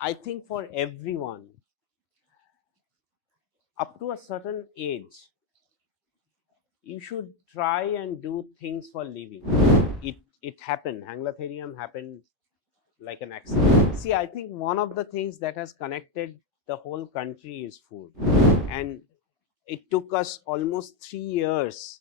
I think for everyone, up to a certain age, you should try and do things for living. It happened. Hanglaatherium happened like an accident. See, I think one of the things that has connected the whole country is food, and it took us almost 3 years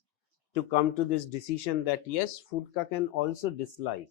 to come to this decision that yes, Foodka can also dislike.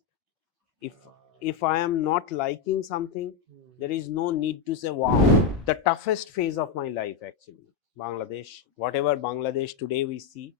If if I am not liking something, there is no need to say wow. The toughest phase of my life, actually, Bangladesh. Whatever Bangladesh today we see,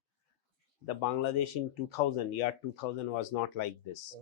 the Bangladesh in 2000, year 2000 was not like this.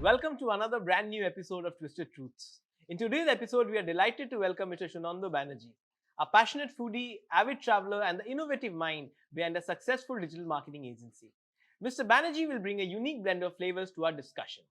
Welcome to another brand new episode of Twisted Truths. In today's episode, we are delighted to welcome Mr. Sunando Banerjee, a passionate foodie, avid traveler, and the innovative mind behind a successful digital marketing agency. Mr. Banerjee will bring a unique blend of flavors to our discussion.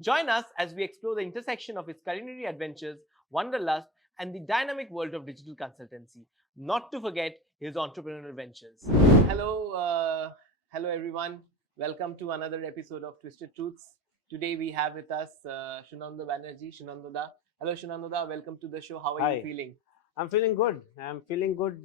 Join us as we explore the intersection of his culinary adventures, wanderlust, and the dynamic world of digital consultancy. Not to forget his entrepreneurial ventures. Hello everyone. Welcome to another episode of Twisted Truths. Today we have with us Sunando Banerjee. Sunando da. Hello Sunando da. Welcome to the show. How are you feeling? I'm feeling good. I'm feeling good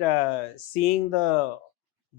seeing the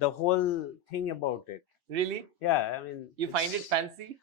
whole thing about it. Really? Yeah, I mean, you find it fancy?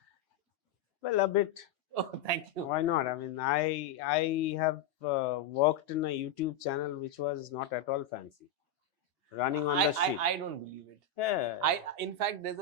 Well, a bit. Oh, thank you. Why not? I mean, I have worked in a YouTube channel which was not at all fancy, running on the street. I don't believe it. Yeah. In fact, there's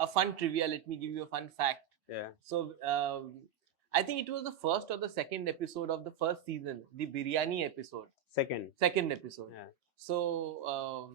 a fun trivia. Let me give you a fun fact. Yeah. So I think it was the first or the second episode of the first season, the biryani episode. Second episode. Yeah. So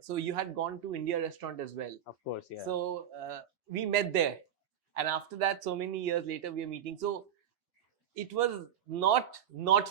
so you had gone to India restaurant as well. Of course, yeah. So we met there, and after that, so many years later, we are meeting. So it was not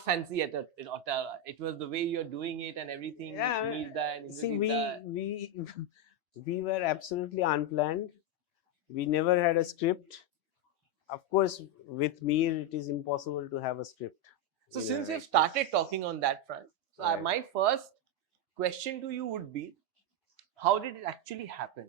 fancy at all. It was the way you're doing it and everything. Yeah. See, we were absolutely unplanned. We never had a script. Of course, with me, it is impossible to have a script. So since you've started talking on that front, so right. My first question to you would be, how did it actually happen?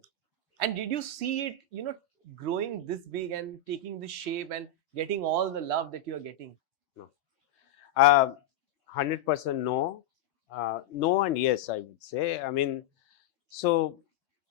And did you see it, growing this big and taking this shape and getting all the love that you are getting? No. 100% no. No and yes, I would say. I mean, so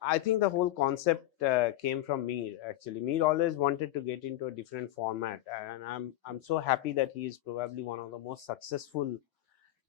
I think the whole concept came from Mir. Actually, Mir always wanted to get into a different format, and I'm so happy that he is probably one of the most successful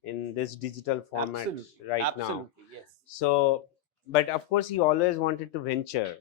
in this digital format right now. Yes. So, but of course, he always wanted to venture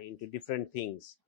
into different things,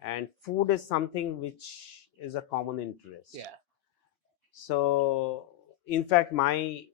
and food is something which is a common interest. Yeah. So, in fact, I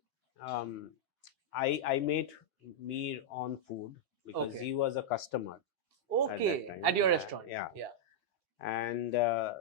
made Mir on food because he was a customer. Okay, at your restaurant. Yeah. And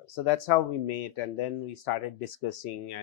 so that's how we met, and then we started discussing,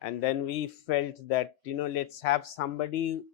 and then we felt that let's have somebody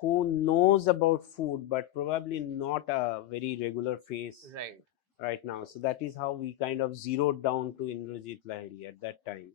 who knows about food but probably not a very regular face right now. So that is how we kind of zeroed down to Indrajit Lahiri at that time.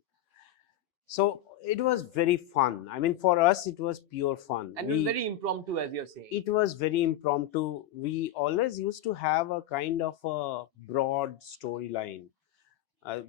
So it was very fun. I mean, for us, it was pure fun. And it was very impromptu, as you're saying. It was very impromptu. We always used to have a kind of a broad storyline.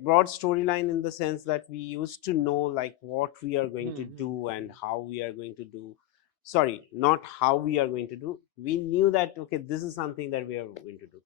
Broad storyline in the sense that we used to know like what we are going to do and how we are going to do. Sorry, not how we are going to do. We knew that, okay, this is something that we are going to do.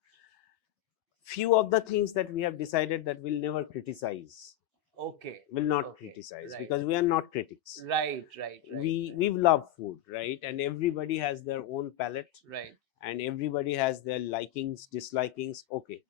Few of the things that we have decided that we'll never criticize. Okay. Will not criticize because we are not critics. Right. We love food, right? And everybody has their own palate. Right. And everybody has their likings, dislikings. Okay.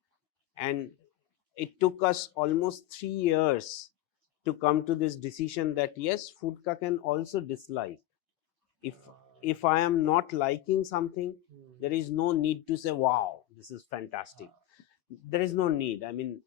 And it took us almost 3 years to come to this decision that yes, Foodka can also dislike. If I am not liking something, there is no need to say, wow, this is fantastic. There is no need. I mean,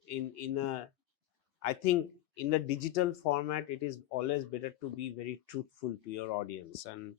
I think in the digital format, it is always better to be very truthful to your audience, and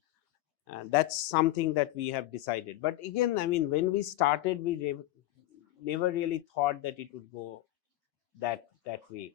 that's something that we have decided. But again, I mean, when we started, we never really thought that it would go that way.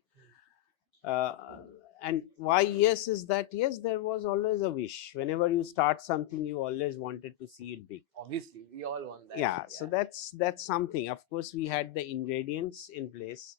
And why yes is that yes, there was always a wish. Whenever you start something, you always wanted to see it big. Obviously, we all want that. Yeah. So that's something. Of course, we had the ingredients in place.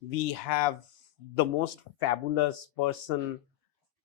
we have the most fabulous person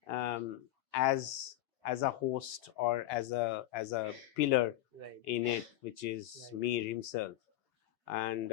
um, as as a host or as a pillar Right. in it, which is Right. Mir himself. And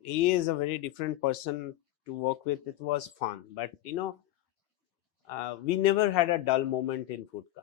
he is a very different person to work with. It was fun, but we never had a dull moment in Foodka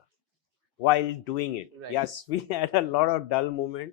while doing it. Right. Yes, we had a lot of dull moment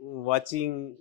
watching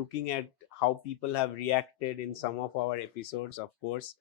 looking at how people have reacted in some of our episodes, of course.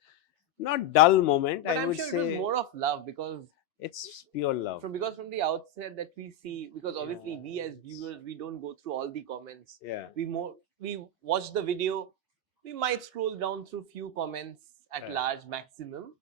Not dull moment, But I I'm would sure it was say. more of love because It's pure love. from the outset that we see, because obviously we as Yes. viewers, we don't go through all the comments. Yeah. We watch the video, we might scroll down through few comments at Right. large maximum,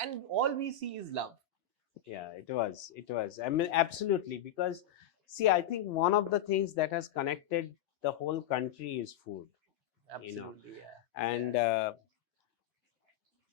and all we see is love. Yeah, it was, I mean, absolutely, because see, I think one of the things that has connected the whole country is food. Absolutely, yeah. And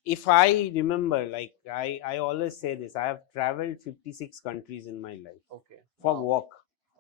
if I remember, like, I always say this, I have traveled 56 countries in my life Okay. for Wow. work.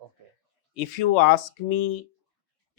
Okay. If you ask me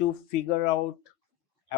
to figure out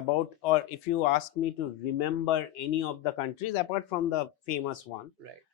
about, or if you ask me to remember any of the countries apart from the famous one, Right.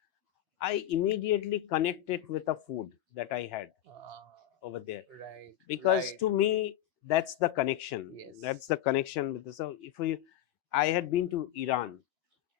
I immediately connect it with the food that I had over there, Right. because right. to me that's the connection. Yes. That's the connection with the, so if we, I had been to Iran.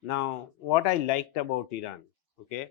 Now, what I liked about Iran, okay,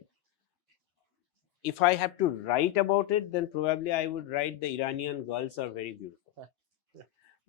if I have to write about it, then probably I would write the Iranian girls are very beautiful.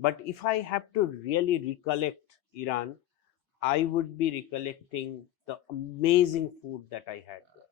But if I have to really recollect Iran, I would be recollecting the amazing food that I had there.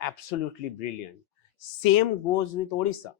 Absolutely brilliant. Same goes with Orissa,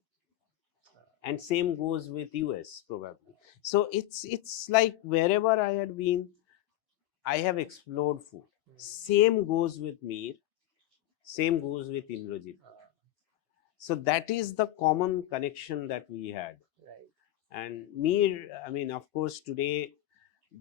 and same goes with US probably. So it's like wherever I had been, I have explored food. Same goes with Mir. Same goes with Indrajit. So that is the common connection that we had. Right. And Mir, I mean, of course, today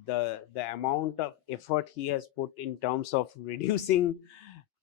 the amount of effort he has put in terms of reducing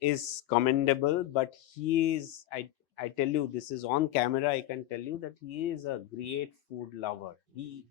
is commendable, but he is, I tell you, this is on camera, I can tell you that he is a great food lover. He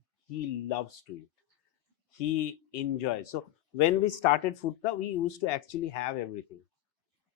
loves to eat. He enjoys. So when we started Foodka, we used to actually have everything.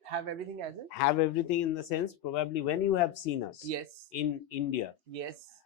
Have everything as in? Have everything in the sense, probably when you have seen us Yes. in India, Yes.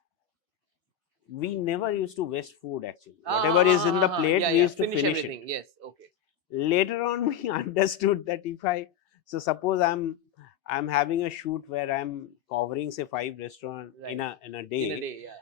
we never used to waste food actually. Whatever is in the plate, yeah, we yeah. used to Finish finish everything. it. Yes. Okay. Later on, we understood that if I, so suppose I'm having a shoot where I'm covering say 5 restaurants Right. in a day. In a day, yeah.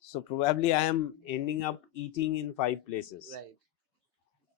So probably I am ending up eating in 5 places. Right.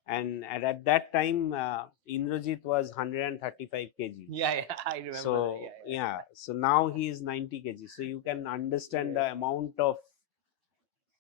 And at that time, Indrajit was 135 kg. Yeah, yeah. I remember. So that. yeah, so now he is 90 kg. So you can understand the amount of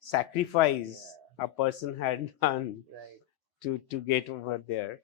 sacrifice a person had done Right. to get over there.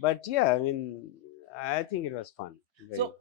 But yeah, I mean, I think it was fun. So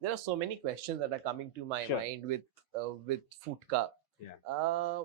there are so many questions that are coming to my Sure. mind with Foodka. Yeah.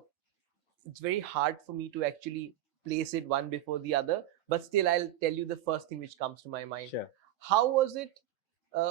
It's very hard for me to actually place it one before the other, but still I'll tell you the first thing which comes to my mind. Sure. How was it?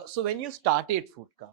So when you started Foodka,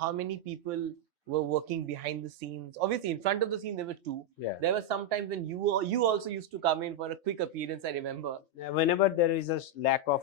how many people were working behind the scenes? Obviously, in front of the scene there were two. Yeah. There were some times when you also used to come in for a quick appearance. I remember. Whenever there is a lack of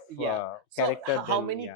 character, so how then, many yeah.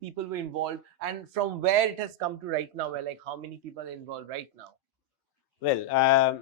people were involved, and from where it has come to right now? Where, like, how many people are involved right now? Well,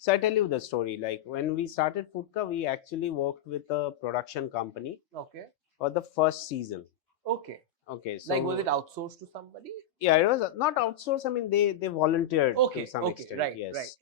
so I tell you the story. Like when we started Foodka, we actually worked with a production company Okay. for the first season. Okay. Okay. So Like, was it outsourced to somebody? Yeah, it was not outsourced. I mean, they volunteered Okay. to some Okay. extent. Right. Yes.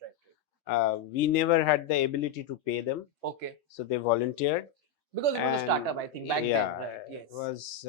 Right. We never had the ability to pay them, Okay. so they volunteered. Because it was a And startup, I think, back yeah, then. Right. Yes. it was,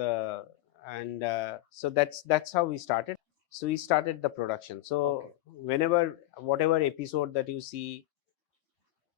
and so that's how we started. So we started the production. So whatever episode that you see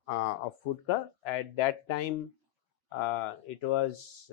of Foodka, at that time, it was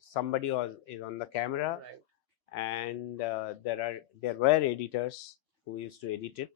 somebody is on the camera, Right. and there were editors who used to edit it.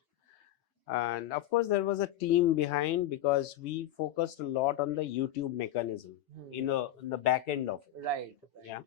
And of course, there was a team behind, because we focused a lot on the YouTube mechanism, in the back end of it. Right. Yeah.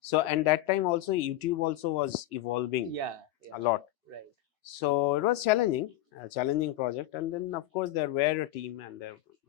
So, and that time also, YouTube also was evolving Yeah. a lot. Right. So it was challenging, a challenging project. And then, of course, there were a team, and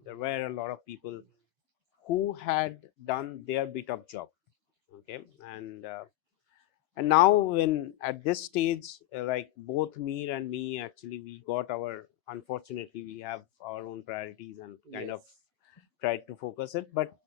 There were a lot of people who had done their bit of job. Okay, and now when at this stage, like both Mir and me, actually we got our, unfortunately we have our own priorities and kind of Yes. tried to focus it, but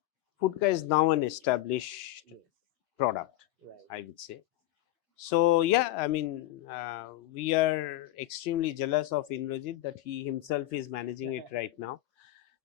Foodka is now an established Yes. product, Right. I would say. So yeah, I mean, we are extremely jealous of Indrajit that he himself is managing it right now.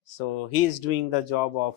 So he is doing the job of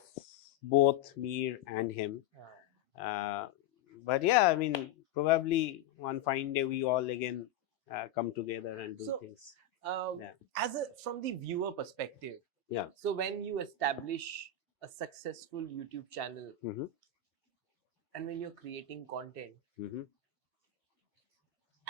both Mir and him. Uh, but yeah, I mean, probably one fine day we all again come together and do So, things. Yeah. as a from the viewer perspective, Yeah. so when you establish a successful YouTube channel Mm-hmm. and when you're creating content, Mm-hmm.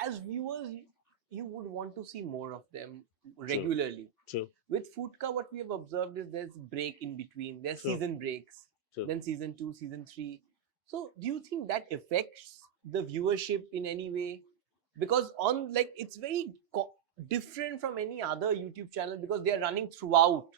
as viewers, you would want to see more of them regularly. True. With Foodka, what we have observed is there's break in between. There's True. season breaks, True. then season 2, season 3. So, do you think that affects the viewership in any way? Because on like it's very different from any other YouTube channel because they are running throughout.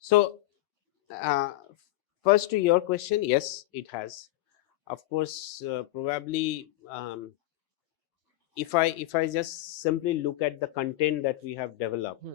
So, first to your question, yes, it has. Of course, probably if I just simply look at the content that we have developed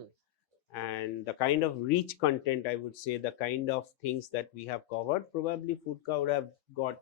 and the kind of rich content, I would say the kind of things that we have covered, probably Foodka would have got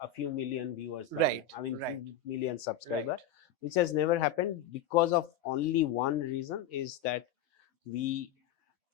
a few million viewers, Right, I mean, right. few million subscribers, Right. which has never happened because of only one reason, is that we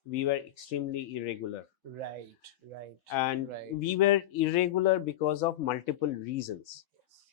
were extremely irregular, Right, right. and Right. we were irregular because of multiple reasons.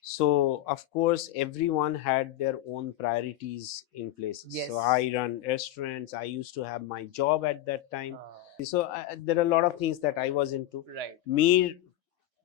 So of course everyone had their own priorities in places. Yes. So I run restaurants, I used to have my job at that time. Uh, So there are a lot of things that I was into. right. Mir,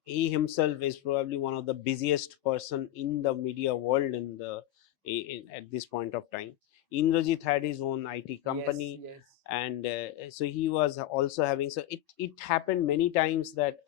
he himself is probably one of the busiest person in the media world at this point of time. Indrajit had his own IT company. Yes, yes. And so he was also having, so it happened many times that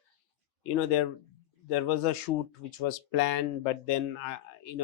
there was a shoot which was planned, but then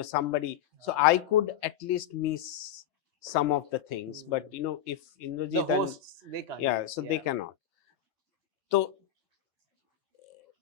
somebody, so I could at least miss some of the things, but if The Indrajit hosts, they can't. yeah, so they cannot.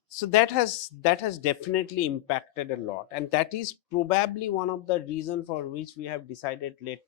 So that has definitely impacted a lot, and that is probably one of the reason for which we have decided let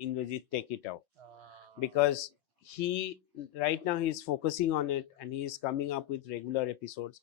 Indrajit take it out, because he right now he is focusing on it and he is coming up with regular episodes.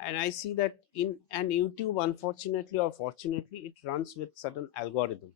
And I see that in and YouTube, unfortunately or fortunately, it runs with certain algorithm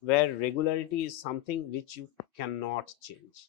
where regularity is something which you cannot change.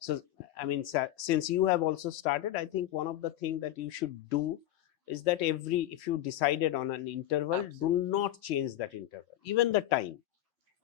So I mean, since you have also started, I think one of the things that you should do is that if you decided on an interval, do not change that interval, even the time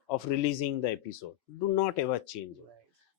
of releasing the episode, do not ever change it.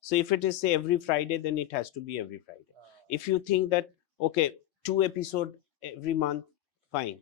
So if it is say every Friday, then it has to be every Friday. If you think that okay, 2 episode every month, fine.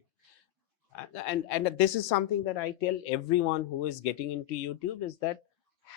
And this is something that I tell everyone who is getting into YouTube, is that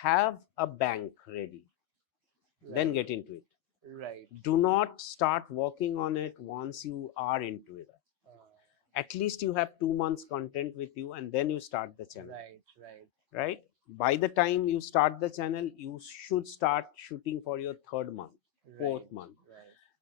have a bank ready, then get into it. Right. Do not start working on it once you are into it. At least you have 2 months content with you, and then you start the channel. Right. By the time you start the channel, you should start shooting for your 3rd month, 4th month.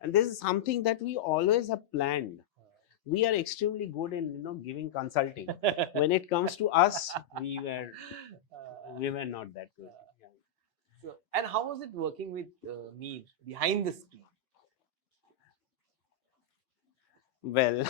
And this is something that we always have planned. We are extremely good in giving consulting. When it comes to us, we were not that good. So, and how was it working with Mir behind the screen? Well,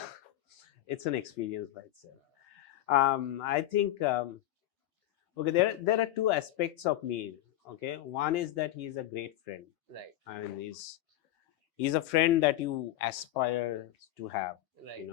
it's an experience by itself. I think okay, there are 2 aspects of Mir. Okay, one is that he is a great friend. Right. I mean, he's a friend that you aspire to have. Right.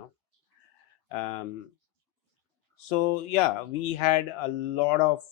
So yeah, we had a lot of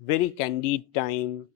very candid time.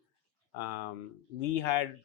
We had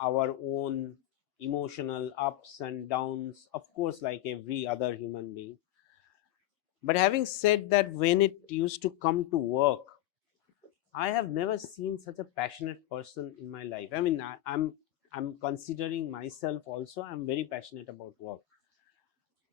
our own emotional ups and downs, of course, like every other human being. But having said that, when it used to come to work, I have never seen such a passionate person in my life. I mean, I'm considering myself also, I'm very passionate about work,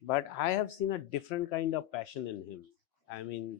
but I have seen a different kind of passion in him. I mean,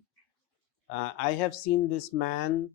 I have seen this man,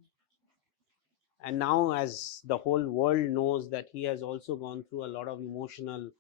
and now as the whole world knows that he has also gone through a lot of emotional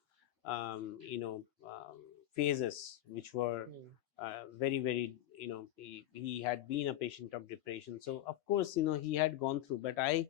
phases which were very very, he had been a patient of depression, so of course he had gone through, but I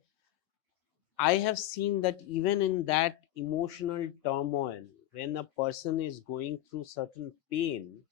have seen that even in that emotional turmoil, when a person is going through certain pain,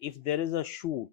if there is a shoot,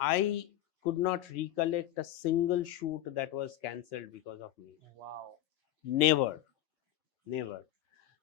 I could not recollect a single shoot that was cancelled because of me. Wow. Never, never.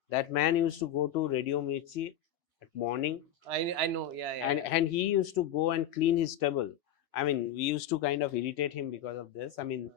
That man used to go to Radio Mirchi at morning, I know. Yeah. and he used to go and clean his table. I mean, we used to kind of irritate him because of this. I mean,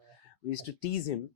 we used to tease him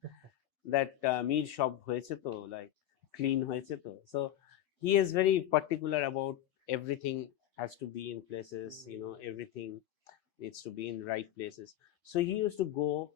that meat shop hoyeche to, like clean hoyeche to. So he is very particular about everything has to be in places, everything needs to be in right places. So he used to go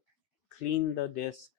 clean the desk,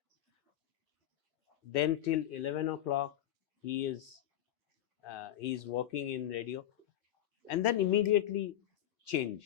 then till 11 o'clock he is working in radio, and then immediately change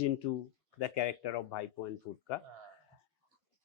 into the character of Bhaipo and Foodka.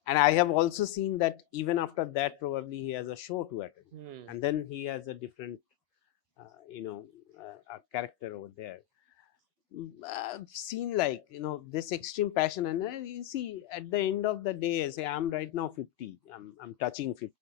And I have also seen that even after that probably he has a show to attend, and then he has a different a character over there. I've seen like this extreme passion, and you see at the end of the day, say I'm right now 50, I'm touching 50.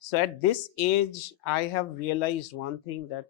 So at this age I have realized one thing, that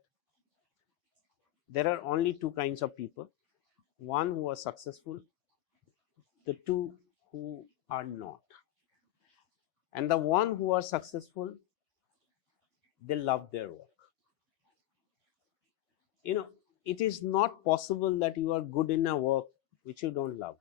there are only two kinds of people: one who are successful, the two who are not. And the one who are successful, they love their work. It is not possible that you are good in a work which you don't love.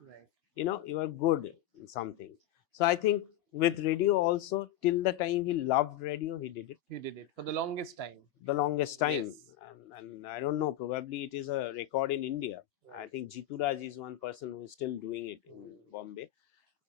Right. You are good in something. So I think with radio also, till the time he loved radio, he did it. You did it for the longest time. The longest time. Yes. And I don't know, probably it is a record in India. I think Jituraj is one person who is still doing it in Bombay.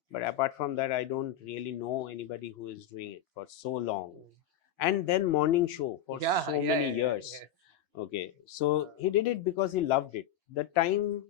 But apart from that, I don't really know anybody who is doing it for so long. And then morning show for so many years. Okay, so he did it because he loved it. The time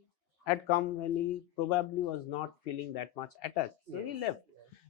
had come when he probably was not feeling that much attached, so he left.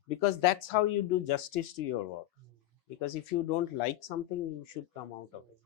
Because that's how you do justice to your work. Because if you don't like something, you should come out of it.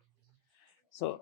So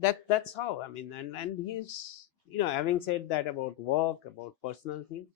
that's how, I mean, and he's, having said that about work, about personal thing,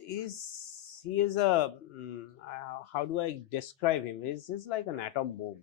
he is a how do I describe him? He's like an atom bomb.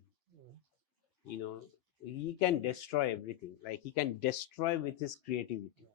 He can destroy everything. Like he can destroy with his creativity.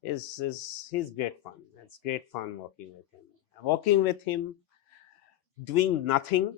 He's great fun. It's great fun working with him. Working with him, doing nothing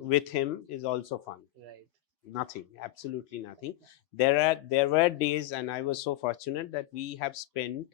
with him is also fun. Right. Nothing, absolutely nothing. There were days, and I was so fortunate that we have spent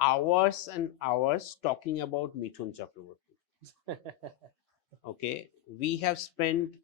hours and hours talking about Mithun Chakraborty. Okay, we have spent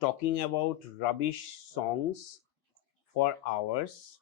talking about rubbish songs for hours.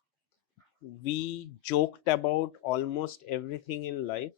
We joked about almost everything in life,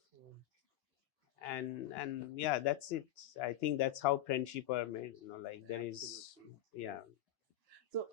and yeah, that's it. I think that's how friendship are made. Like there is, yeah. So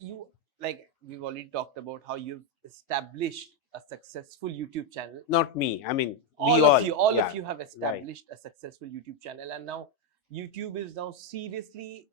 we've already talked about how you've established a successful YouTube channel. Not me. I mean, all of you have established a successful YouTube channel, and now YouTube is now seriously,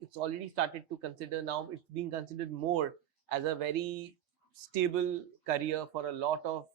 it's already started to consider, now it's being considered more as a very stable career for a lot of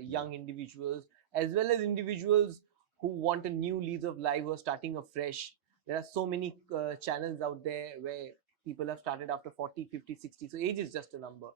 young individuals, as well as individuals who want a new lease of life, who are starting afresh. There are so many channels out there where people have started after 40, 50, 60. So age is just a number.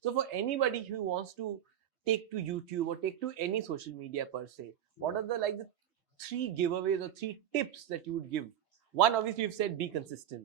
So for anybody who wants to take to YouTube or take to any social media per se, what are the three giveaways or three tips that you would give? One, obviously you've said be consistent.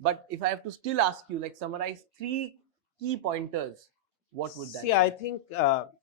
But if I have to still ask you, summarize three key pointers, what would that be? I think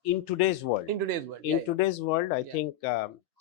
in today's world, I think,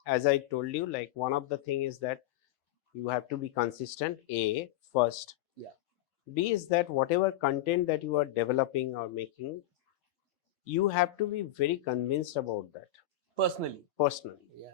as I told you, like one of the thing is that you have to be consistent, A, first. Yeah. B is that whatever content that you are developing or making, you have to be very convinced about that. Personally. Yeah.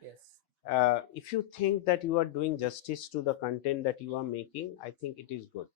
Yes. If you think that you are doing justice to the content that you are making, I think it is good.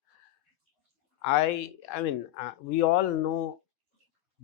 I mean, we all know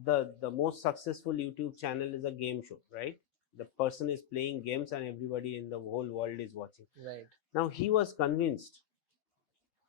the most successful YouTube channel is a game show, right? The person is playing games and everybody in the whole world is watching. Right. Now he was convinced,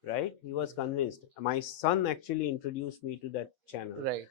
right? He was convinced. My son actually introduced me to that channel, Right.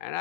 and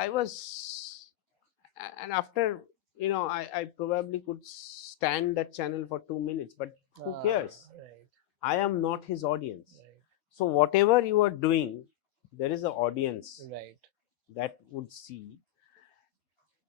and after, I probably could stand that channel for 2 minutes, but who cares? Right. I am not his audience. Right. So whatever you are doing, there is an audience Right. that would see.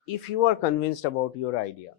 If you are convinced about your idea,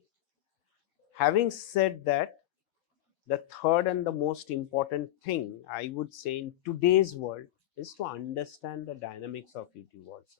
having said that, the third and the most important thing I would say in today's world is to understand the dynamics of YouTube also.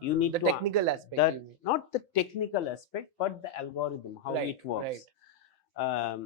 You need the to technical aspect. You mean. not the technical aspect, but the algorithm, how Right, it works. right.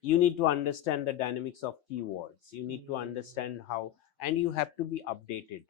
You need to understand the dynamics of keywords. You need to understand how, and you have to be updated,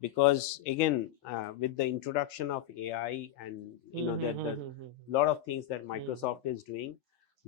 because again, with the introduction of AI and the lot of things that Microsoft is doing,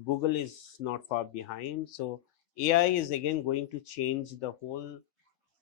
Google is not far behind. So AI is again going to change the whole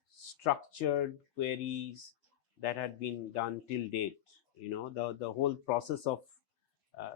structured queries that had been done till date. The whole process of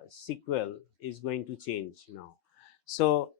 SQL is going to change now. So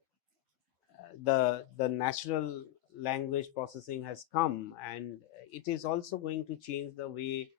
the natural language processing has come, and it is also going to change the way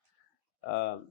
um,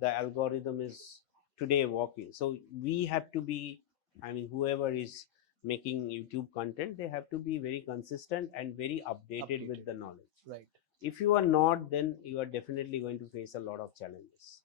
the algorithm is today working. So we have to be, I mean, whoever is making YouTube content, they have to be very consistent and very updated with the knowledge. Right. If you are not, then you are definitely going to face a lot of challenges.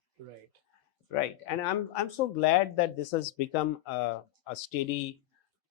Right. And I'm so glad that this has become a steady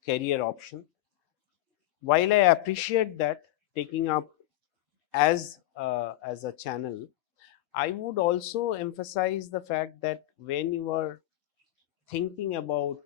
career option. While I appreciate that taking up as a channel, I would also emphasize the fact that when you are thinking about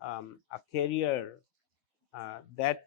a career that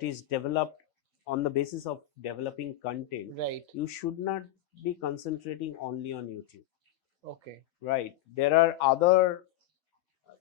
is developed on the basis of developing content, Right. you should not be concentrating only on YouTube. Okay. Right. There are other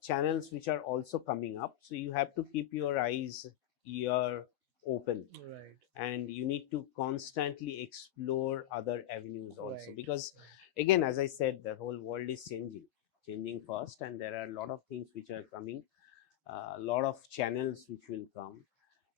channels which are also coming up, so you have to keep your eyes, ear open, Right. and you need to constantly explore other avenues also. Right. Because again, as I said, the whole world is changing fast, and there are a lot of things which are coming, a lot of channels which will come.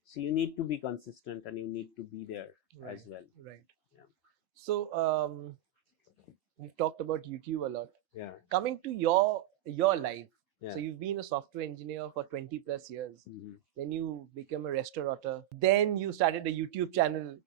So you need to be consistent and you need to be there as well. Right. Yeah. So we've talked about YouTube a lot. Yeah. Coming to your life. Yeah. So you've been a software engineer for 20 plus years. Mhm. Then you became a restaurateur. Then you started a YouTube channel.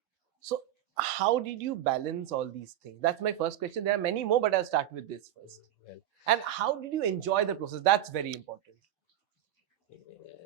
So how did you balance all these things? That's my first question. There are many more, but I'll start with this first. Well, And how did you enjoy the process? That's very important.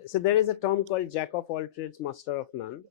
so there is a term called jack of all trades, master of none.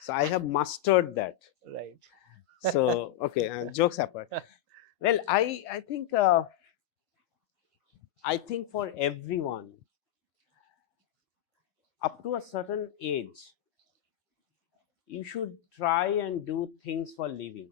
So I have mastered that. Right. So okay, jokes apart. Well, I think for everyone up to a certain age, you should try and do things for living.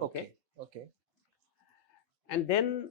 Okay. And then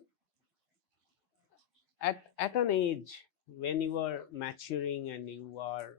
at an age when you are maturing and you are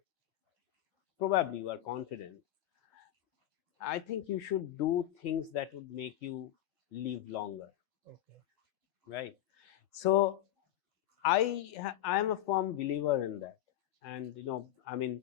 confident, I think you should do things that would make you live longer. Okay. Right. So I am a firm believer in that. And I mean,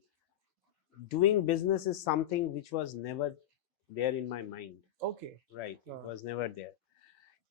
doing business is something which was never there in my mind. Okay. Right. It was never there.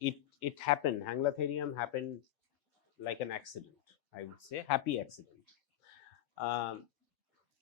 It happened. Hanglaatherium happened like an accident, I would say, happy accident.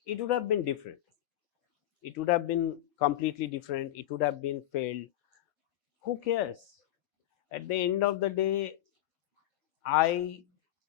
It would have been different. It would have been completely different. It would have been failed. Who cares? At the end of the day, I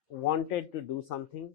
wanted to do something,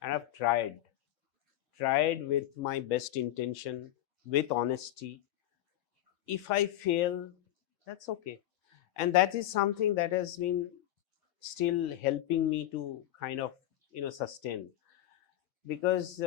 and I've tried with my best intention, with honesty. If I fail, that's okay. And that is something that has been still helping me to kind of sustain, because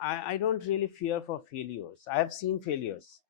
I don't really fear for failures. I have seen failures.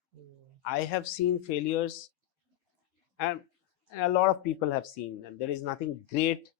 I have seen failures, and a lot of people have seen, and there is nothing great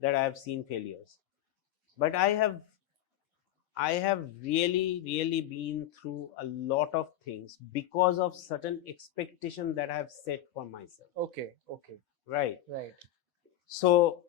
that I have seen failures. But I I have really been through a lot of things because of certain expectation that I have set for myself. Okay. Okay. Right. Right. So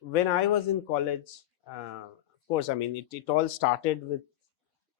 when I was in college, of course, I mean, it all started with,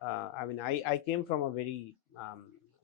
I came from a very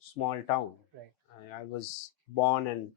small town. Right. I was born and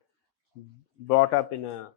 brought up in a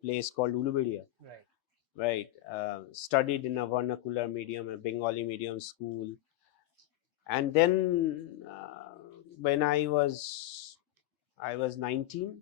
place called Ulubedia. Right. Right. Studied in a vernacular medium, a Bengali medium school. And then when I was 19,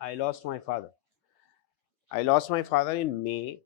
I lost my father. I lost my father in May.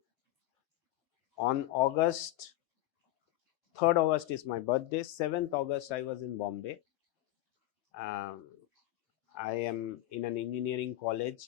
On August, 3rd August is my birthday. 7th August, I was in Bombay. Um, I am in an engineering college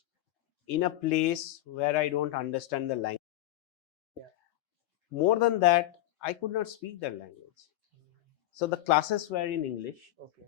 in a place where I don't understand the language. Yeah. More than that, I could not speak that language. So the classes were in English. Okay.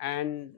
And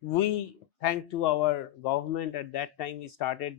we, thanks to our government at that time, we started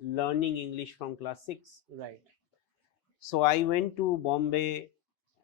learning English from class 6. Right. So I went to Bombay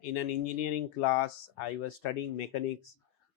in an engineering class. I was studying mechanics.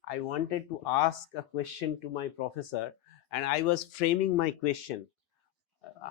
I wanted to ask a question to my professor, and I was framing my question.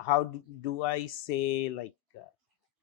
How do I say, like,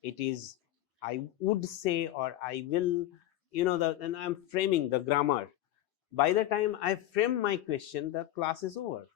it is, I would say, or I will, and I'm framing the grammar. By the time I frame my question, the class is over.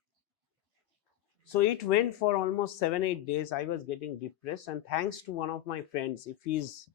So it went for almost 7-8 days. I was getting depressed, and thanks to one of my friends, if he's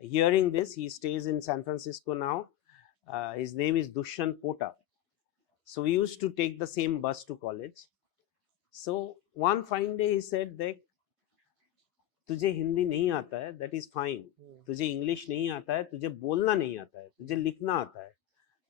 hearing this, he stays in San Francisco now. His name is Dushan Pota. So we used to take the same bus to college. So one fine day he said, "Dek, तुझे हिंदी नहीं आता है, that is fine. तुझे English नहीं आता है, तुझे बोलना नहीं आता है, तुझे लिखना आता है,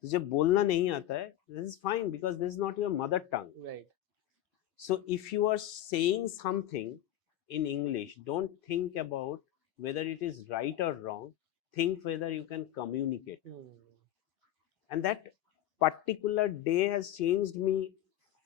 तुझे बोलना नहीं आता है, this is fine because this is not your mother tongue." Right. So if you are saying something in English, don't think about whether it is right or wrong. Think whether you can communicate. And that particular day has changed me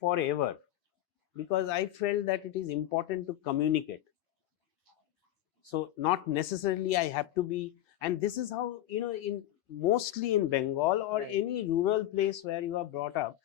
forever, because I felt that it is important to communicate. So not necessarily I have to be, and this is how, in mostly in Bengal or Right. any rural place where you are brought up,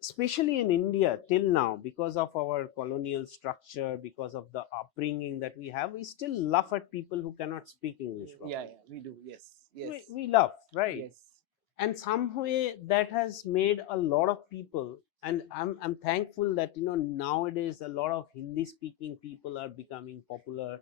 especially in India till now, because of our colonial structure, because of the upbringing that we have, we still laugh at people who cannot speak English properly. Yeah, we do. Yes. Yes. We laugh, right? Yes. And some way that has made a lot of people, and I'm thankful that nowadays a lot of Hindi speaking people are becoming popular.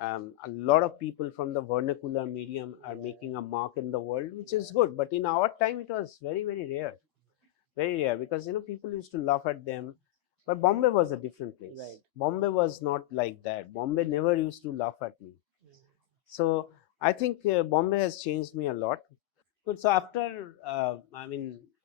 A lot of people from the vernacular medium are making a mark in the world, which is good. But in our time, it was very very rare, because people used to laugh at them. But Bombay was a different place. Right. Bombay was not like that. Bombay never used to laugh at me. So I think Bombay has changed me a lot. Good. So after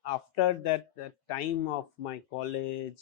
after that time of my college,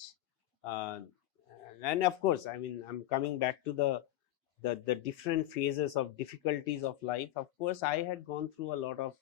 and of course, I'm coming back to the different phases of difficulties of life. Of course, I had gone through a lot of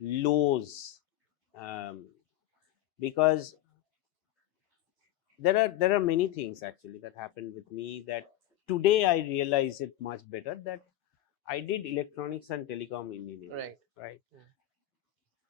lows, because there are many things actually that happened with me that today I realize it much better, that I did electronics and telecom engineering. Right.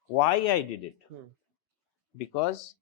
Why I did it? Because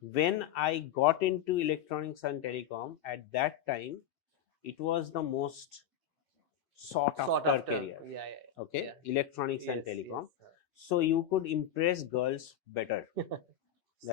when I got into electronics and telecom, at that time, it was the most sought after career. Yeah. Okay. Yeah. Electronics and Yes, telecom. yes. So you could impress girls better.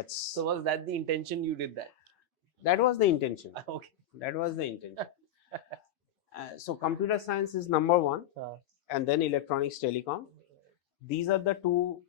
So was that the intention you did that? That was the intention. Okay. That was the intention. So computer science is number one, and then electronics telecom. These are the two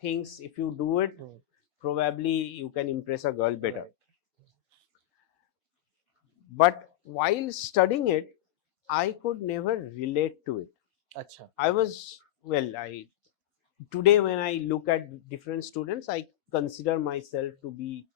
things. If you do it, probably you can impress a girl better. Right. But while studying it, I could never relate to it. Acha. I was, today when I look at different students, I consider myself to be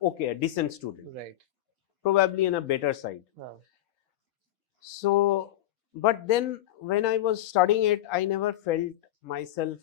okay, a decent student. Right. Probably in a better side. So, but then when I was studying it, I never felt myself,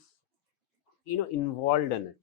involved in it.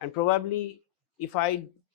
And probably if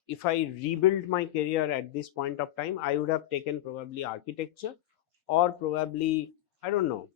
if I rebuild my career at this point of time, I would have taken probably architecture, or probably, I don't know,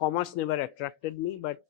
commerce never attracted me, but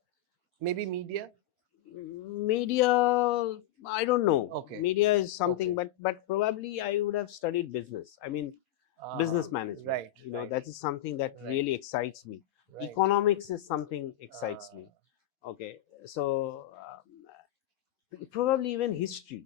Maybe media. media, I don't know. Okay. Media is something, Okay. but probably I would have studied business. I mean, business management. Right. Right. That is something that Right. really excites me. Right. Economics is something excites me. Okay, so probably even history.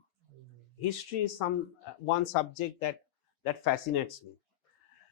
History is some one subject that fascinates me.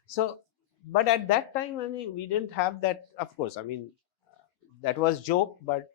So, but at that time, I mean, we didn't have that. Of course, I mean, that was joke. But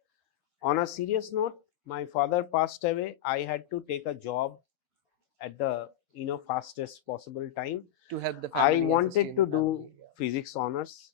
on a serious note, my father passed away. I had to take a job at the fastest possible time To help the I family. wanted to do physics honors.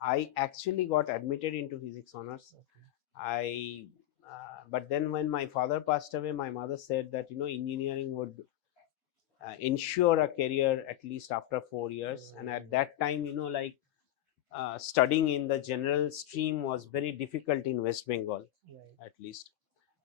I actually got admitted into physics honors. But then when my father passed away, my mother said that engineering would ensure a career at least after 4 years. And at that time, like studying in the general stream was very difficult in West Bengal, at least.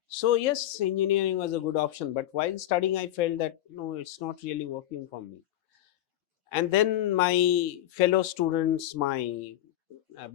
So yes, engineering was a good option. But while studying, I felt that no, it's not really working for me. And then my fellow students, my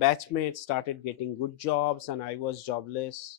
batchmates started getting good jobs, and I was jobless.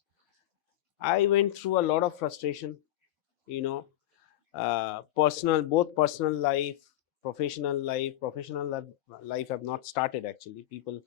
I went through a lot of frustration, you know, both personal life, professional life have not started actually. People,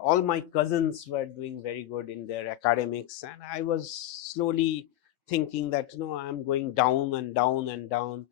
all my cousins were doing very good in their academics, and I was slowly thinking that I'm going down and down and down.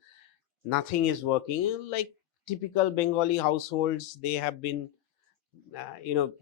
Nothing is working. Like typical Bengali households, they have been,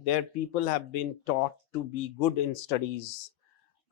their people have been taught to be good in studies.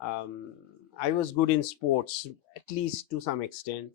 I was good in sports, at least to some extent,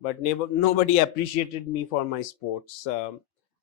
but nobody appreciated me for my sports.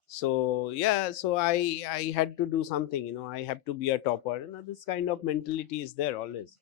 So yeah, so I had to do something. I have to be a topper. This kind of mentality is there always.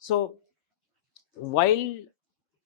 So while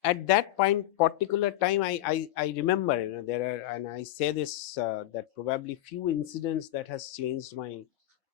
at that particular time, I remember, there are, and I say this, that probably few incidents that has changed my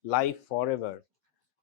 life forever.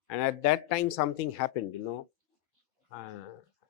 And at that time something happened,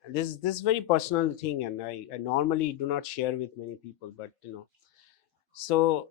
this very personal thing, and I normally do not share with many people, but so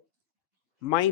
my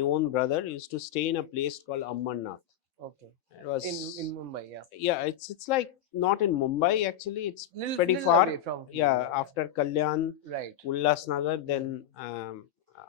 own brother used to stay in a place called Amarnath. Okay. It was in Mumbai, yeah. Yeah, it's like not in Mumbai actually. It's pretty Little far. away from here, Yeah, after Kalyan, Right. Ullasnagar, then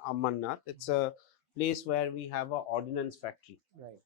Amarnath. It's a place where we have a ordnance factory. Right.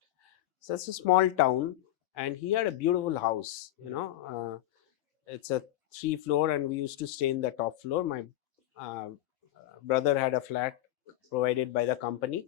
So it's a small town, and he had a beautiful house. It's a 3 floor, and we used to stay in the top floor. My uh, brother had a flat provided by the company.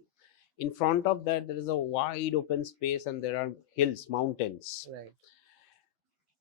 In front of that, there is a wide open space, and there are hills, mountains. Right.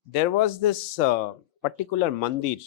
There was this particular mandir.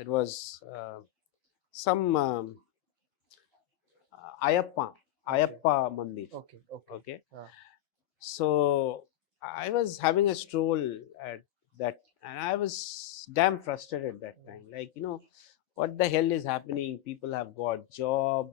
It was some Ayappa mandir. Okay. Okay. So I was having a stroll at that, and I was damn frustrated at that time. Like, what the hell is happening? People have got job,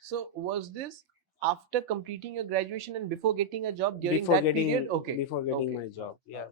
So was this after completing your graduation and before getting a job during before that getting period? Okay. before getting Okay. my job. Yeah.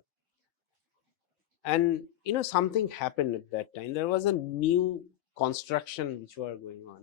And something happened at that time. There was a new construction which were going on.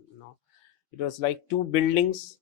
It was like two buildings,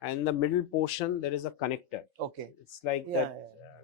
and in the middle portion there is a connector. Okay. It's like Yeah, that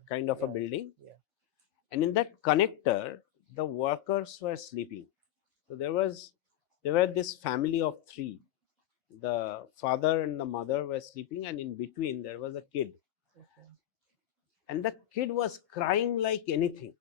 kind of a building. Yeah. And in that connector, the workers were sleeping. So there were this family of three. The father and the mother were sleeping, and in between there was a kid. Okay. And the kid was crying like anything.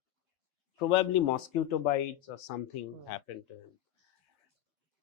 Probably mosquito bites or something happened to him.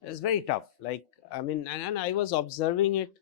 It was very tough. Like, I mean, and I was observing it.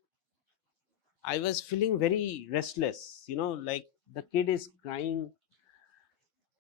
I was feeling very restless, like the kid is crying,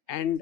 and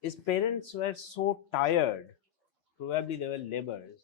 his parents were so tired. Probably they were laborers,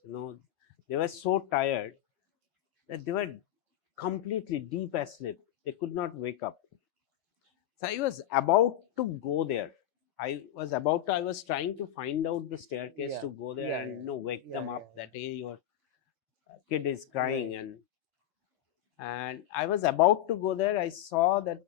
they were so tired that they were completely deep asleep. They could not wake up. So I was about to go there. I was trying to find out the staircase to go there and wake them up that hey, your kid is crying. And I was about to go there. I saw that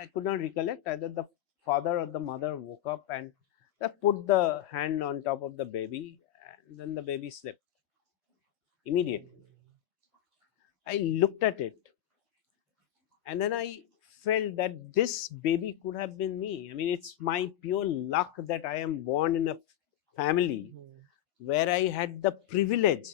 I could not recollect either the father or the mother woke up, and I put the hand on top of the baby, and then the baby slept immediately. I looked at it, and then I felt that this baby could have been me. I mean, it's my pure luck that I am born in a family where I had the privilege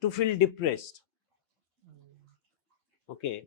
to feel depressed. Okay,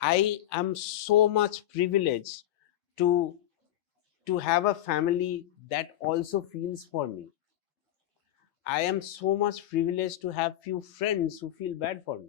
I am so much privileged to have a family that also feels for me. I am so much privileged to have few friends who feel bad for me.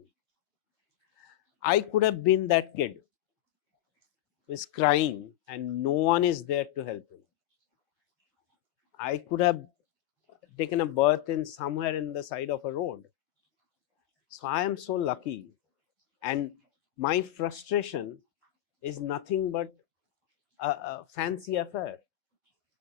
I could have been that kid who is crying and no one is there to help him. I could have taken a birth in somewhere in the side of a road. So I am so lucky, and my frustration is nothing but a fancy affair,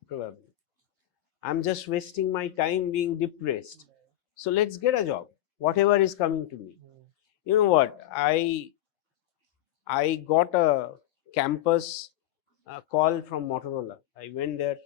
probably. I'm just wasting my time being depressed. So let's get a job, whatever is coming to me. You know what? I got a campus call from Motorola. I went there.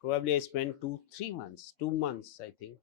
Probably I spent 2 months, 2 months, I think.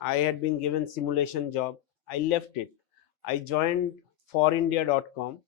I had been given simulation job. I left it. I joined forindia.com.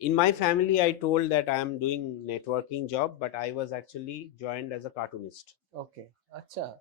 In my family, I told that I am doing networking job, but I was actually joined as a cartoonist. Okay. Acha.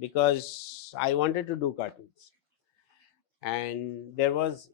Because I wanted to do cartoons. And there was,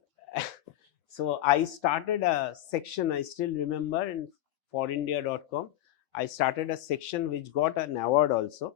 so I started a section, I still remember, in forindia.com. I started a section which got an award also.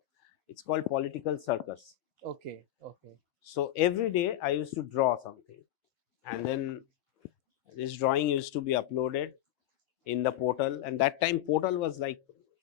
It's called Political Circus. Okay. Okay. So every day I used to draw something, and then this drawing used to be uploaded in the portal, and that time portal was like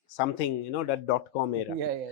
something, that .com era. Yeah.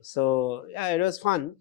So yeah, it was fun.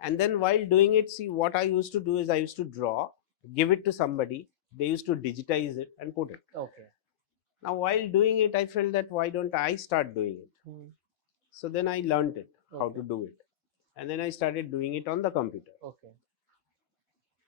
And then while doing it, see, what I used to do is I used to draw, give it to somebody, they used to digitize it and put it. Okay. Now while doing it, I felt that why don't I start doing it? So then I learned it, how to do it. And then I started doing it on the computer. Okay.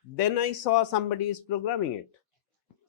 Then I saw somebody is programming it.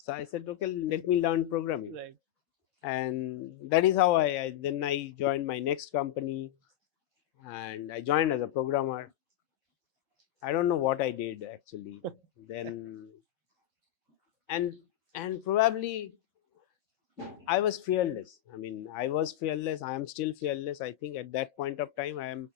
So I said, okay, let me learn programming. Right. And that is how then I joined my next company, and I joined as a programmer. I don't know what I did actually. Then and probably I was fearless. I mean, I was fearless. I am still fearless. I think at that point of time,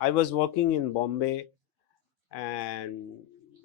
I was working in Bombay, and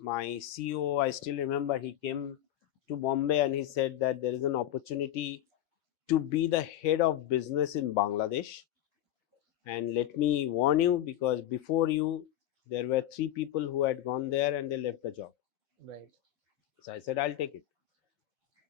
my CEO, I still remember, he came to Bombay and he said that there is an opportunity to be the head of business in Bangladesh. And let me warn you, because before you, there were 3 people who had gone there and they left the job. Right. So I said, I'll take it.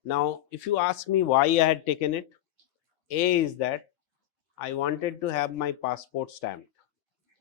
Now, if you ask me why I had taken it, A is that I wanted to have my passport stamped.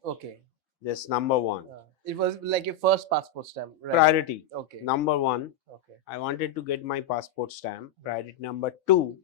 Okay. That's number one. It was like your first passport stamp. Right. Priority. Okay. Number one, Okay. I wanted to get my passport stamp. Priority number two,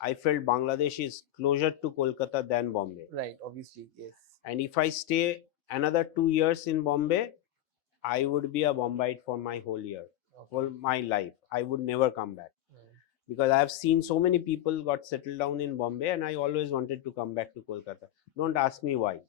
I felt Bangladesh is closer to Kolkata than Bombay. Right. Obviously, yes. And if I stay another 2 years in Bombay, I would be a Bombayite for my whole year, for my life. I would never come back. Because I have seen so many people got settled down in Bombay, and I always wanted to come back to Kolkata. Don't ask me why.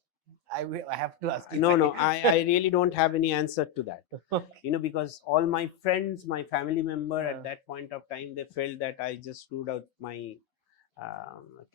I have to ask you. No, I really don't have any answer to that. Okay. Because all my friends, my family member at that point of time, they felt that I just screwed out my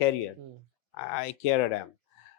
career. I care a damn.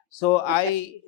So I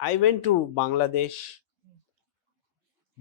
went to Bangladesh,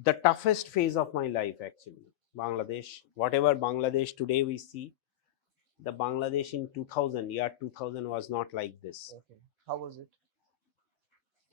the toughest phase of my life actually. Bangladesh, whatever Bangladesh today we see, the Bangladesh in 2000 was not like this. Okay. How was it?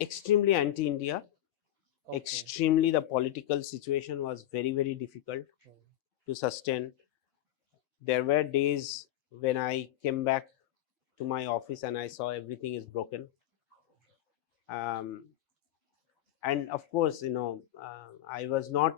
Extremely anti-India. Okay. Extremely, the political situation was very, very difficult to sustain. There were days when I came back to my office and I saw everything is broken. And of course, I was not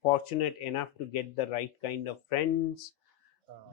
fortunate enough to get the right kind of friends,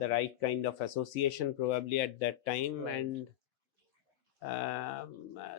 the right kind of association probably at that time. Right. And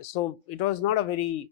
so it was not a very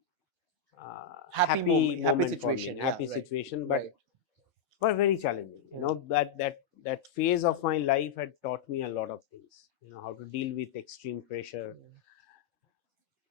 happy situation, situation, but very challenging. That phase of my life had taught me a lot of things. how to deal with extreme pressure.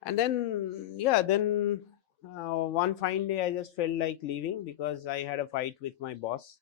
And then, one fine day I just felt like leaving because I had a fight with my boss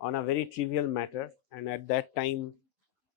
on a very trivial matter. And at that time,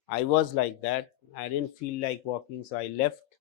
I was like that. I didn't feel like working, so I left.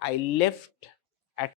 I left at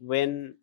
when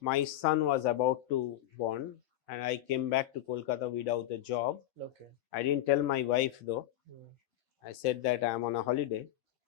my son was about to born, and I came back to Kolkata without a job. Okay. I didn't tell my wife though. Mm. I said that I'm on a holiday.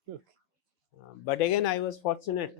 Okay. But again, I was fortunate.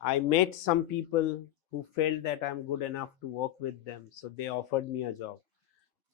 I met some people who felt that I'm good enough to work with them, so they offered me a job.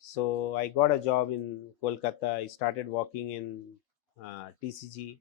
So I got a job in Kolkata. I started working in TCG,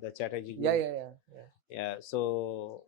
the Chatterjee Group. Yeah. So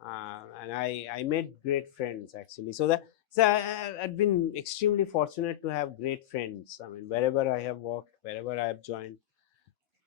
and I made great friends actually. So I've been extremely fortunate to have great friends. I mean, wherever I have worked, wherever I have joined.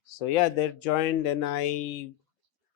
So yeah, they joined, and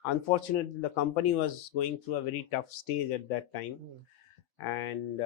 unfortunately the company was going through a very tough stage at that time. And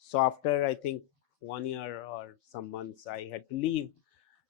so after I think 1 year or some months, I had to leave,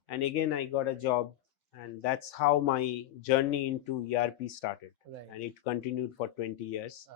and again I got a job, and that's how my journey into ERP started. Right. And it continued for 20 years.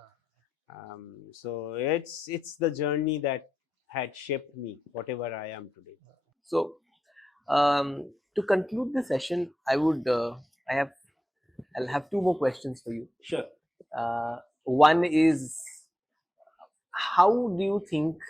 So it's the journey that had shaped me whatever I am today. So, to conclude the session, I'll have two more questions for you. Sure. One is, how do you think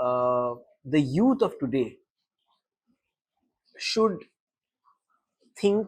the youth of today should think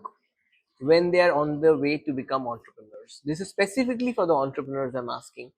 when they are on their way to become entrepreneurs? This is specifically for the entrepreneurs I'm asking.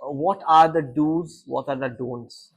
What are the do's? What are the don'ts?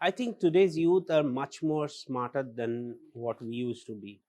I think today's youth are much more smarter than what we used to be.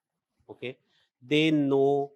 Okay, they know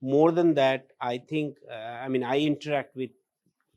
more than that. I think. I mean, I interact with.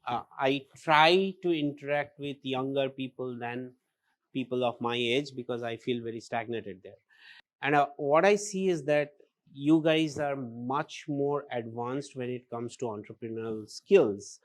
I try to interact with younger people than people of my age because I feel very stagnated there. And what I see is that you guys are much more advanced when it comes to entrepreneurial skills.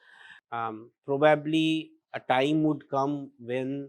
Probably a time would come when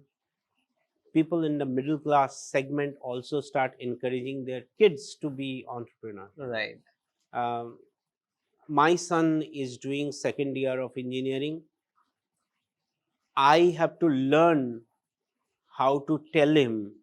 people in the middle class segment also start encouraging their kids to be entrepreneurs. Right. Um, my son is doing second year of engineering. I have to learn how to tell him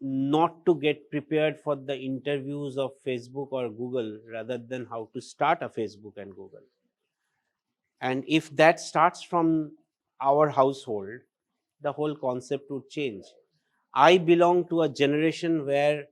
not to get prepared for the interviews of Facebook or Google rather than how to start a Facebook and Google. And if that starts from our household, the whole concept would change. I belong to a generation where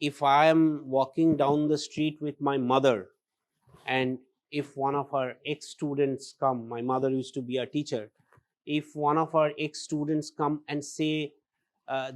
if I am walking down the street with my mother, and if one of our ex-students come, my mother used to be a teacher, if one of our ex-students come and say,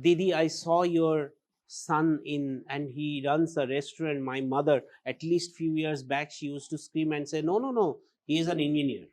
Didi, I saw your son in and he runs a restaurant, my mother, at least few years back, she used to scream and say, no, he is an engineer.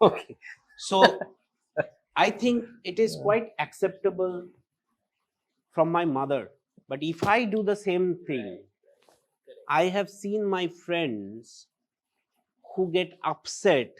Okay. So I think it is quite acceptable from my mother. But if I do the same thing, I have seen my friends who get upset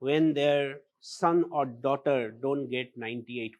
when their son or daughter don't get 98%.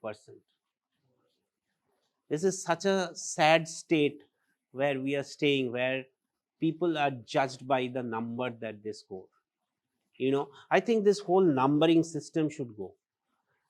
This is such a sad state where we are staying, where people are judged by the number that they score. I think this whole numbering system should go.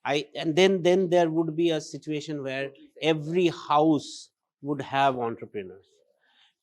And then there would be a situation where every house would have entrepreneurs.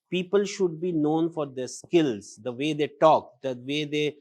People should be known for their skills, the way they talk, the way they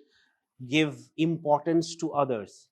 give importance to others,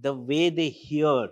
the way they hear.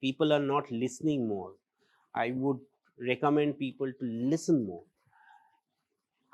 People are not listening more. I would recommend people to listen more.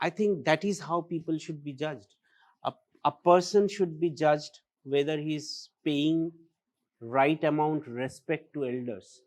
I think that is how people should be judged. A person should be judged whether he's paying right amount respect to elders.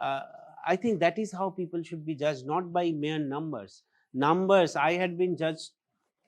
uh, I think that is how people should be judged, not by mere numbers. I had been judged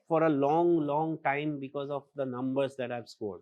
for a long time because of the numbers that I've scored.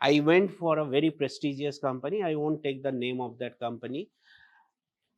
I went for a very prestigious company. I won't take the name of that company.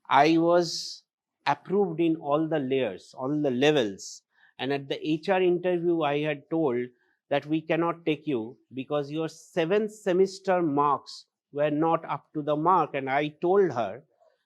I was approved in all the layers, all the levels. And at the HR interview, I had told that we cannot take you because your 7th semester marks were not up to the mark. And I told her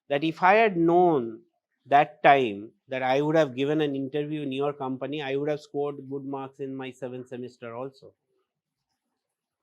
that if I had known that time that I would have given an interview in your company, I would have scored good marks in my 7th semester also.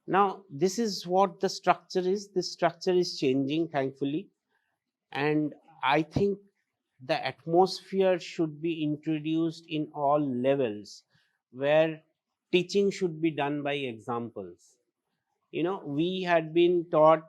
Now, this is what the structure is. This structure is changing, thankfully. And I think the atmosphere should be introduced in all levels, where teaching should be done by examples. We had been taught,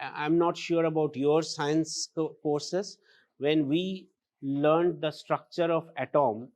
I'm not sure about your science courses, when we learned the structure of atom,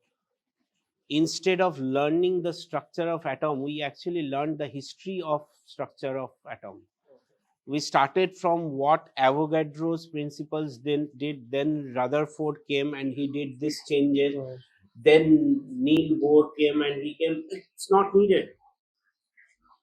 instead of learning the structure of atom, we actually learned the history of structure of atom. We started from what Avogadro's principles did, then Rutherford came and he did this changes, then Neil Bohr came and he came. It's not needed.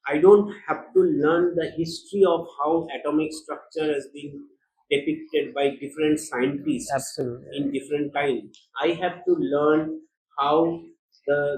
I don't have to learn the history of how atomic structure has been depicted by different scientists. Absolutely. In different times. I have to learn how the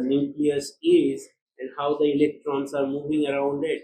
nucleus is and how the electrons are moving around it.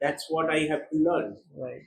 That's what I have to learn. Right.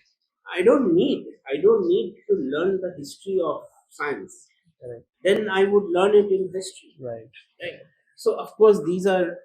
I don't need to learn the history of science. Right. Then I would learn it in history. Right. Right. So of course these are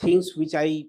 things which I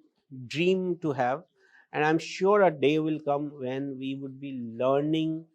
dream to have, and I'm sure a day will come when we would be learning,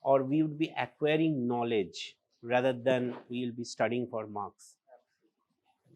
or we would be acquiring knowledge rather than we will be studying for marks.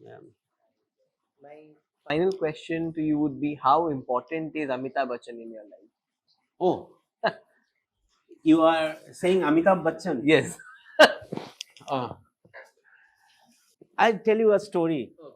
Yeah. My final question to you would be, how important is Amitabh Bachchan in your life? Oh, you are saying Amitabh Bachchan? Yes. I'll tell you a story. Okay.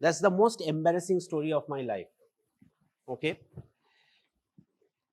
That's the most embarrassing story of my life. Okay.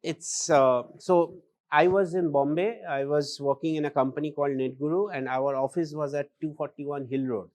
It's so I was in Bombay. I was working in a company called NetGuru, and our office was at 241 Hill Road.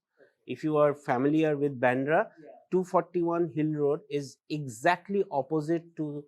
If you are familiar with Bandra, 241 Hill Road is exactly opposite to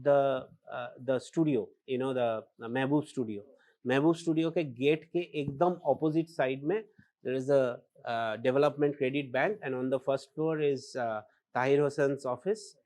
the studio. The Mehboob studio. Mehboob studio के gate के एकदम opposite side में there is a development credit bank, and on the first floor is Tahir Hossain's office,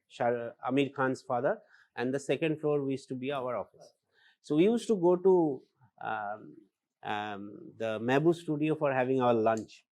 Amir Khan's father, and the second floor used to be our office. So we used to go to the Mehboob studio for having our lunch.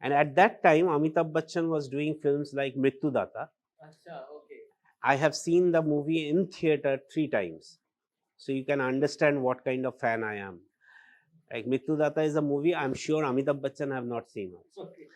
And at that time, Amitabh Bachchan was doing films like Mrityu Datta. Okay. I have seen the movie in theater 3 times. So you can understand what kind of fan I am. Like Mrityu Datta is a movie I'm sure Amitabh Bachchan have not seen also. Okay.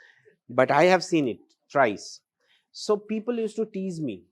But I have seen it thrice. So people used to tease me.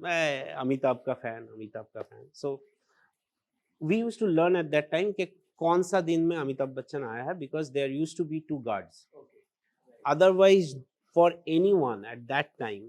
Amitabh ka fan, Amitabh ka fan. So we used to learn at that time कि कौन सा दिन में Amitabh Bachchan आया है, because there used to be 2 guards. Okay. Otherwise, for anyone at that time,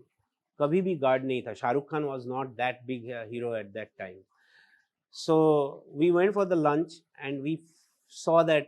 कभी भी guard नहीं था. Shah Rukh Khan was not that big hero at that time. So we went for the lunch and we saw that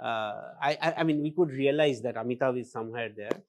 I mean we could realize that Amitabh is somewhere there.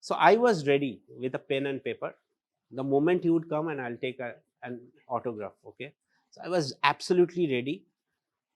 So I was ready with a pen and paper. The moment he would come and I'll take an autograph. Okay. So I was absolutely ready.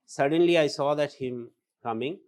Suddenly I saw that him coming,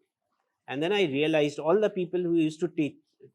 and then I realized all the people who used to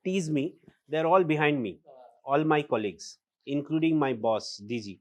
tease me, they're all behind me, all my colleagues, including my boss, DG.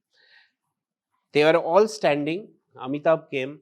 They were all standing. Amitabh came.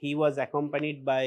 He was accompanied by,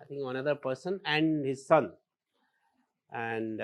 I think, another person and his son. And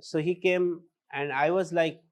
so he came, and I was like,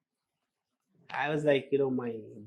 my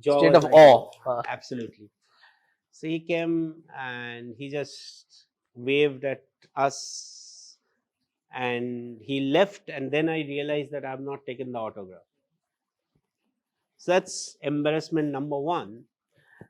jaw State was of like, awe. Absolutely. So he came and he just waved at us and he left, and then I realized that I have not taken the autograph. So that's embarrassment number 1.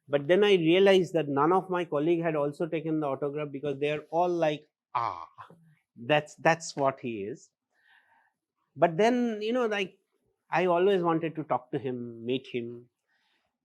But then I realized that none of my colleagues had also taken the autograph, because they are all like, that's what he is. But then, like, I always wanted to talk to him, meet him.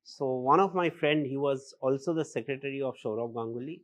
So one of my friend, he was also the secretary of Saurav Ganguly.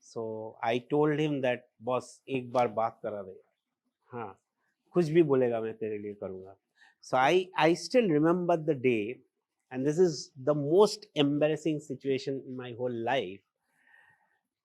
So I told him that, boss, एक बार बात करा दे, हाँ, कुछ भी बोलेगा मैं तेरे लिए करूँगा. So I still remember the day, and this is the most embarrassing situation in my whole life.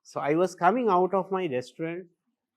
So I was coming out of my restaurant.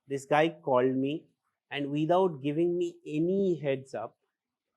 This guy called me, and without giving me any heads up,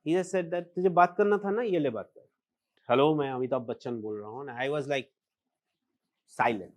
he just said that तुझे बात करना था ना, ये ले बात कर. hello, मैं अमिताभ बच्चन बोल रहा हूँ. And I was like silent.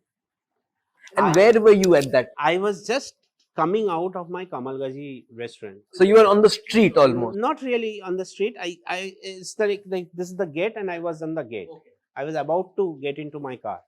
And I- where were you at that? I was just coming out of my Kamalgaji restaurant. So you were on the street almost. Not really on the street. It's like this is the gate, and I was on the gate. Okay. I was about to get into my car,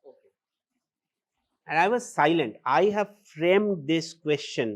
and I was silent. I have framed this question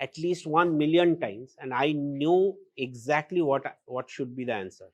at least 1,000,000 times, and I knew exactly what should be the answer,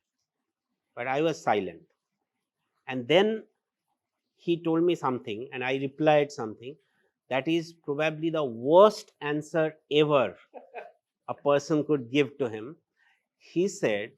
but I was silent. And then he told me something, and I replied something that is probably the worst answer ever a person could give to him. He said,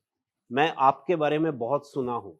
मैं आपके बारे में बहुत सुना हूँ.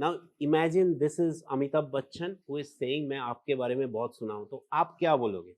Now imagine this is Amitabh Bachchan who is saying मैं आपके बारे में बहुत सुना हूँ. तो आप क्या बोलोगे?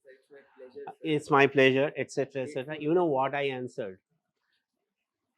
It's my pleasure, etc., etc. You know what I answered?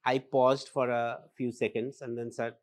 I paused for a few seconds and then said,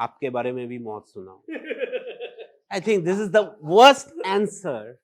आपके बारे में भी बहुत सुना हूँ. I think this is the worst answer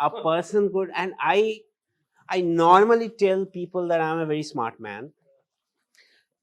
a person could, and I normally tell people that I'm a very smart man.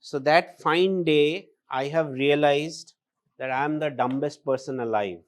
So that fine day, I have realized that I'm the dumbest person alive.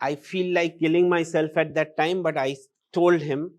I feel like killing myself at that time, but I told him,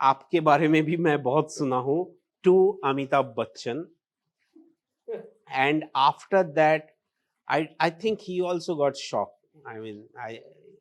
आपके बारे में भी मैं बहुत सुना हूँ, to Amitabh Bachchan. And after that, I think he also got shocked. I mean,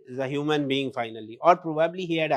is a human being finally, or probably he had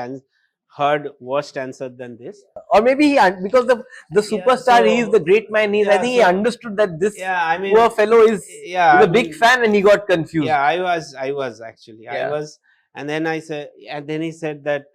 heard worse answer than this. Or maybe because the superstar, he is the great man. I think he understood that this poor fellow is a big fan, and he got confused. Yeah, I was actually. I was, and then I said, and then he said that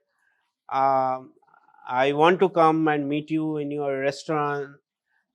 I want to come and meet you in your restaurant.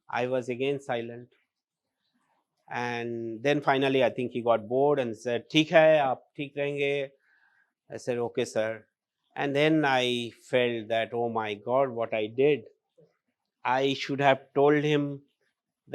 I was again silent. And then finally, I think he got bored and said, "ठीक है, आप ठीक रहेंगे." I said, "Okay, sir." And then I felt that, oh my God, what I did. I should have told him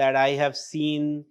that I have seen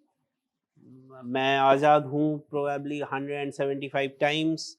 मैं आज़ाद हूँ probably 175 times.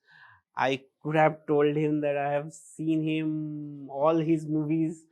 I could have told him that I have seen him, all his movies.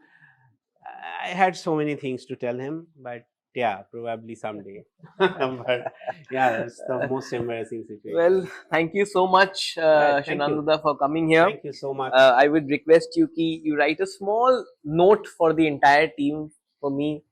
I had so many things to tell him, but yeah, probably someday. But yeah, that's the most embarrassing situation. Well, thank you so much, Thank Sunando, for coming here. Thank you so much. I would request you कि you write a small note for the entire team for me,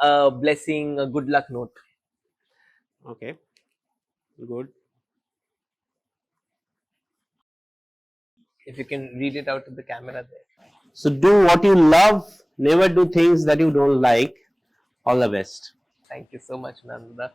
a blessing, a good luck note. Okay, good. If you can read it out to the camera there. So do what you love, never do things that you don't like. All the best. Thank you so much, Nanda.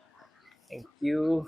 Thank you.